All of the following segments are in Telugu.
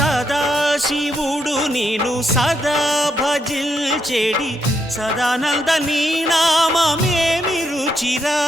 సదాశివుడు నేను సదా భజిల్చెడి సదానంద నీ నామమేమి రుచిరా,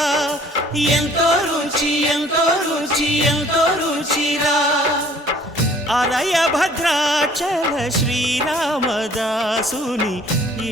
ఎంతో రుచి ఎంతో రుచి ఎంతో రుచిరా. అరయ భద్రాచల శ్రీరామదాసుని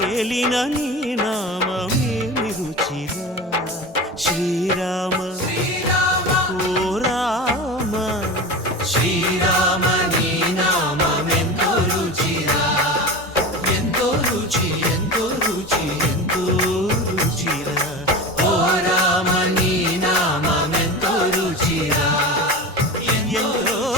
ఏలిన నీ నామమేమి రుచిరా, శ్రీరామ